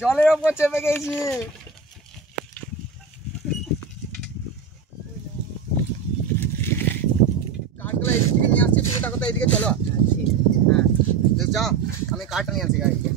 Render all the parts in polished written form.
জলের ওপর চেপে গেছি। কাঠগুলো এইদিকে নিয়ে আসছি, তুমি তাকে এইদিকে চলো। হ্যাঁ যাও, আমি কাঠটা নিয়ে আসি গাড়িতে।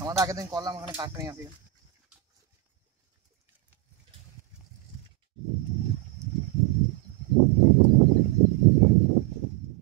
আমাদের আগের দিন করলাম, ওখানে কাঠটা নিয়ে আসি।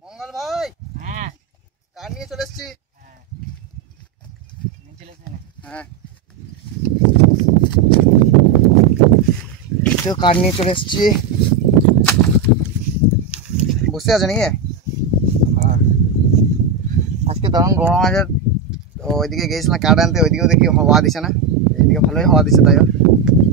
মঙ্গল ভাই, হ্যাঁ কাঠ নিয়ে চলে এসছি। হ্যাঁ তো কাঠ নিয়ে চলে এসছি। বসে আছে নাকি? আজকে তখন গরম আছে, তো ওইদিকে গিয়েছিলাম কাঠ আনতে, ওইদিকেও দেখি হাওয়া দিছে না, এইদিকে ভালোই হাওয়া দিচ্ছে। তাই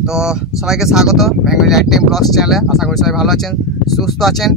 তো সবাইকে স্বাগত বেঙ্গলি লাইট টাইম ব্লগস চ্যানেলে। আশা করি সবাই ভালো আছেন, সুস্থ আছেন।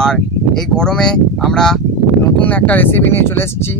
আর এই গরমে আমরা নতুন একটা রেসিপি নিয়ে চলে এসেছি।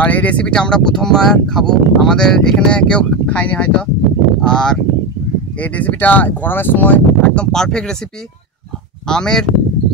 আর এই রেসিপিটা আমরা প্রথমবার খাবো, আমাদের এখানে কেউ খায়নি হয়তো। আর এই রেসিপিটা গরমের সময় একদম পারফেক্ট রেসিপি। আমের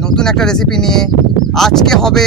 নতুন একটা রেসিপি নিয়ে আজকে হবে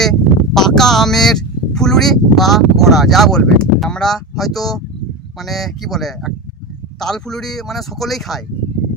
পাকা আমের ফুলুরি বা বড়া, যা বলবে। আমরা হয়তো মানে কি বলে, তাল ফুলুরি মানে সকলেই খায়,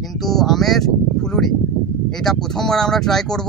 কিন্তু আমের ফুলুরি এটা প্রথমবার আমরা ট্রাই করব।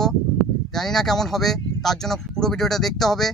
জানি না কেমন হবে, তার জন্য পুরো ভিডিওটা দেখতে হবে।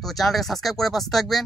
তো চ্যানেলটাকে সাবস্ক্রাইব করে পাশে থাকবেন।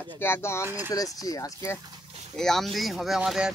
আজকে একদম আম নিয়ে চলে এসেছি। আজকে এই আম দিয়েই হবে আমাদের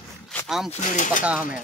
আম ফুলুরি, পাকা আমের।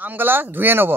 আমগুলা ধুয়ে নেব।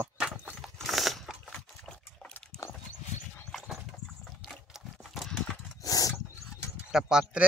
একটা পাত্রে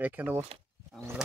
রেখে দেবো আমগুলো,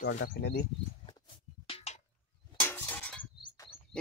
জলটা ফেলে দিই।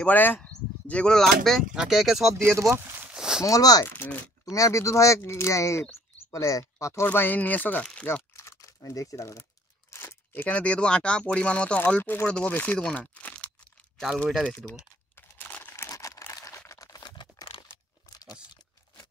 এবারে যেগুলো লাগবে একে একে সব দিয়ে দেবো। মঙ্গল ভাই, তুমি আর বিদ্যুৎ ভাই বলে পাথর বা ইট নিয়ে এসো গা, যাও, আমি দেখছি। তারপরে এখানে দিয়ে দেবো আটা পরিমাণ মতো, অল্প করে দেবো, বেশি দেবো না। চাল গুঁড়িটা বেশি দেবো।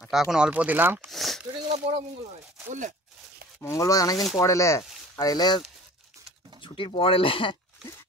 আটা এখন অল্প দিলাম। মঙ্গল ভাই অনেকদিন পর এলে, আর এলে ছুটির পর এলে,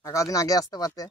একাদিন আগে আসতে পারতে।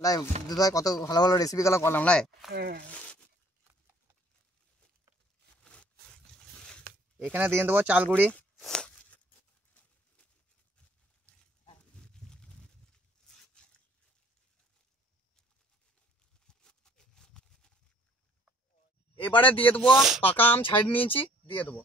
লাই বিদ্যুৎ ভাই কত ভালো ভালো রেসিপিগুলো করলাম। লাই এখানে দিয়ে দেবো চাল গুঁড়ি। এবারে দিয়ে দেবো পাকা আম ছাড়িয়ে নিয়েছি, দিয়ে দেবো।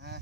হ্যাঁ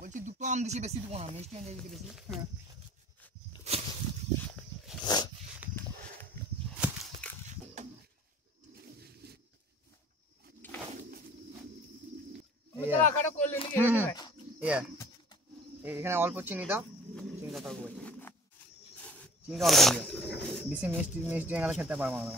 বলছি দুটো আম দিছি, বেশি দেবো না, মিষ্টি হয়ে যাবে বেশি। হ্যাঁ এখানে অল্প চিনি দাও, চিনিটা তো বলছি, চিনিটা অল্প দিও, বেশি মিষ্টি মিষ্টি গেলে খেতে পারবো না।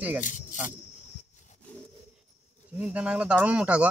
ঠিক আছে, হ্যাঁ চিনি দানাগুলো দারুণ মোটা গো।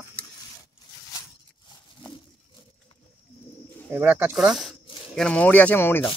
এবার এক কাজ করো, এখানে মৌরি আছে, মৌরি দাও।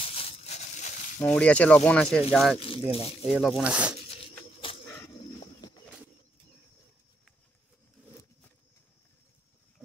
মৌরি আছে, লবণ আছে, যা দিয়ে দাও। এই লবণ আছে।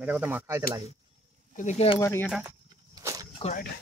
এটা কত মাখাইতে লাগে দেখি একবার। এটা কড়াইটা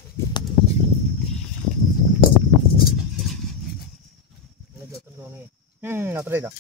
অতটাই দাও,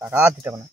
টাকা দিতে হবে না।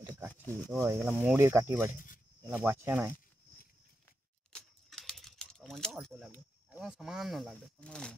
এটা কাঠি, ও এগুলা মৌরির কাঠি বাটে, এগুলা বাচ্চা নাই। টমেটো অল্প লাগবে, একদম সামান্য লাগবে, সামান্য।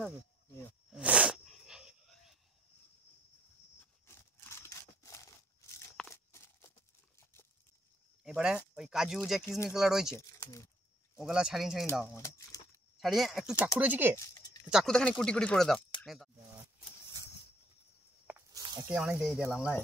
বাবু এবারে ওই কাজু যে কিশমিশ গুলা রয়েছে ওগুলা ছাড়িয়ে ছাড়িয়ে দাও আমাকে। ছাড়িয়ে একটু চাকু রয়েছে কি, চাকু দেখানি কুটি কুটি করে দাও। একে অনেক দিয়ে দিলাম লাই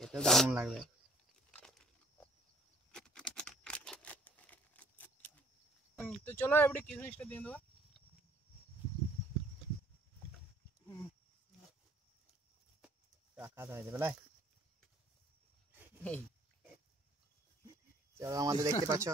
এটা দারুণ লাগবে তো চলো এবারে কিশমিশটা দিয়ে দেবো রাখা হয়ে যাবে লাই চলো আমাদের দেখতে পাচ্ছ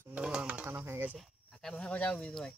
সুন্দরভাবে মাখানো হয়ে গেছে আকার ভাবে যাও বিদু ভাই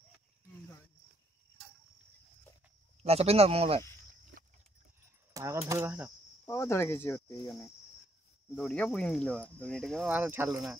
লাচা পিন দাও মঙ্গল ভাই আকার ধরে ভালো ও ধরে গেছি ওতে এই জন্য দড়িও পুড়িয়ে নিল দড়িটাকেও আর ছাড়লো না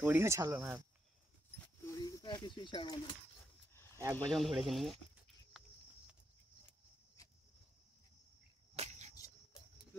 দড়িও ছাড়লো না কিছুই ছাড়বো না একবার যখন ধরেছে নিয়ে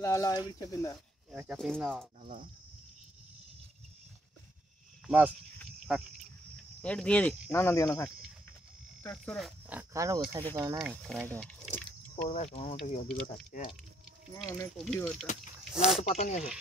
লা এবারে চেপে দাও চাপিয়ে দাও ভালো বাস থাক এট দিয়ে দি না দিও না থাক ট্রাক্টরা আকারও বসাইতে পারে না করাইটো করবে তোমার মতো কি অভিজ্ঞতা থাকছে অনেক অভিজ্ঞতা না তো পাতা নিয়ে আসো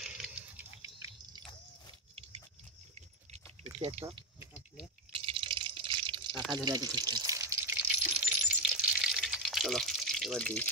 দেখি একটা আকার ধরে আছে ঠিকঠাক চলো এবার দিই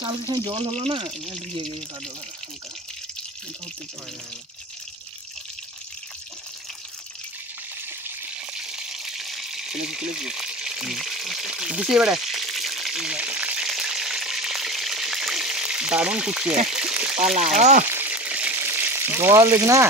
কালকে জল হলো না দিয়ে গেছে কাদো হালকা ধরতে পারে না দিছি এবারে দারুণ কুচছে পালা জল দেখ না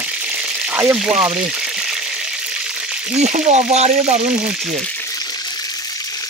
আরে বাপরে বাবা রে দারুণ কুচছে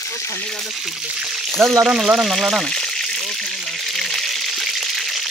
ও খানে কাদো ফুটবে লড়ানো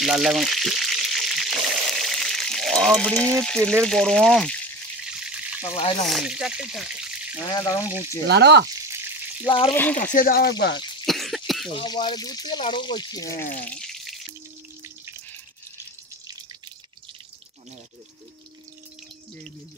লাল লাগুন বাপরে তেলের গরম আইলাম চারটে থাক হ্যাঁ দারুণ কুচছে লাড়ো লাড়বো তুমি কাছে যাও একবার আবার দূর থেকে লাড়ো করছি হ্যাঁ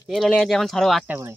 তেল এনে গেছে এখন ছাড়ো 8টা করে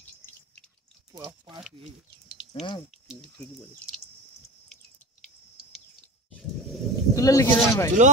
ঠিকই বলিস তুলে লিখে দেন ভাই তুলো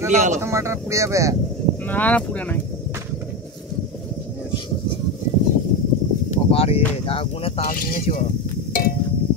দিয়ে গেল প্রথম মাটার পুড়ে যাবে না পুরে নাই ও বাড়ি আগুনে তাল নিয়েছি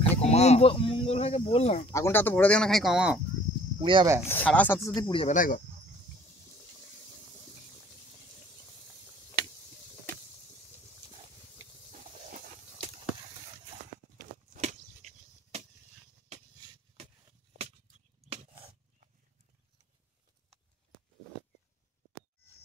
খালি কমাও মঙ্গল ভাইকে বললাম আগুনটা তো ভরে দিও না খালি কমাও পুড়ে যাবে ছাড়ার সাথে সাথে পুড়ে যাবে তাই গো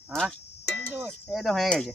হ্যাঁ এই তো হয়ে গেছে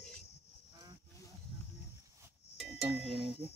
একদম ভেজে নিয়েছি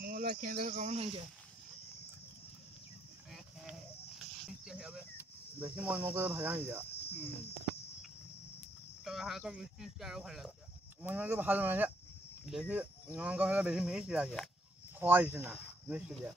মঙ্গল ভাই খেয়ে দেখো কেমন হয়েছে বেশি মজমো করে ভাজা নিয়ে যা তবে হালকা মিষ্টি মিষ্টি আরো ভালো লাগছে মজমোকে ভালো না বেশি লঙ্কা হলে বেশি মিষ্টি লাগে খাওয়া দিচ্ছে না মিষ্টি দেওয়া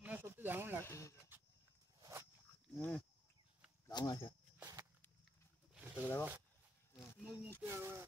না সত্যি দারুণ লাগছে দারুণ আছে দেখো মুখে আবার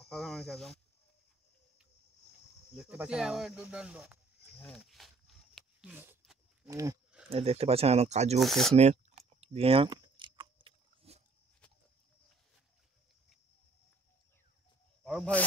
অসাধারণ হয়েছে একদম দেখতে সত্যি পাচ্ছেন আবার দুর্দান্ত দেখতে পাচ্ছেন একদম কাজু কিশমিশ দিয়ে और भाई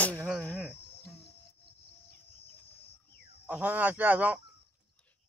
असाधारण আছে একদম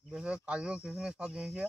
বেশি কাজু কিশমিশ সব দিয়েছে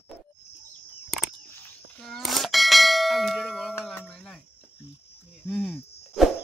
ভিডিওটা বড় করে লাভ নাই নাই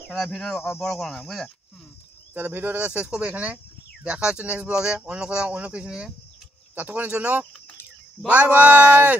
তাহলে ভিডিও বড় করো না বুঝলে তাহলে ভিডিওটাকে শেষ করবো এখানে দেখা হচ্ছে নেক্সট ব্লগে অন্য কোথাও অন্য কিছু নিয়ে ততক্ষণের জন্য বাই বাই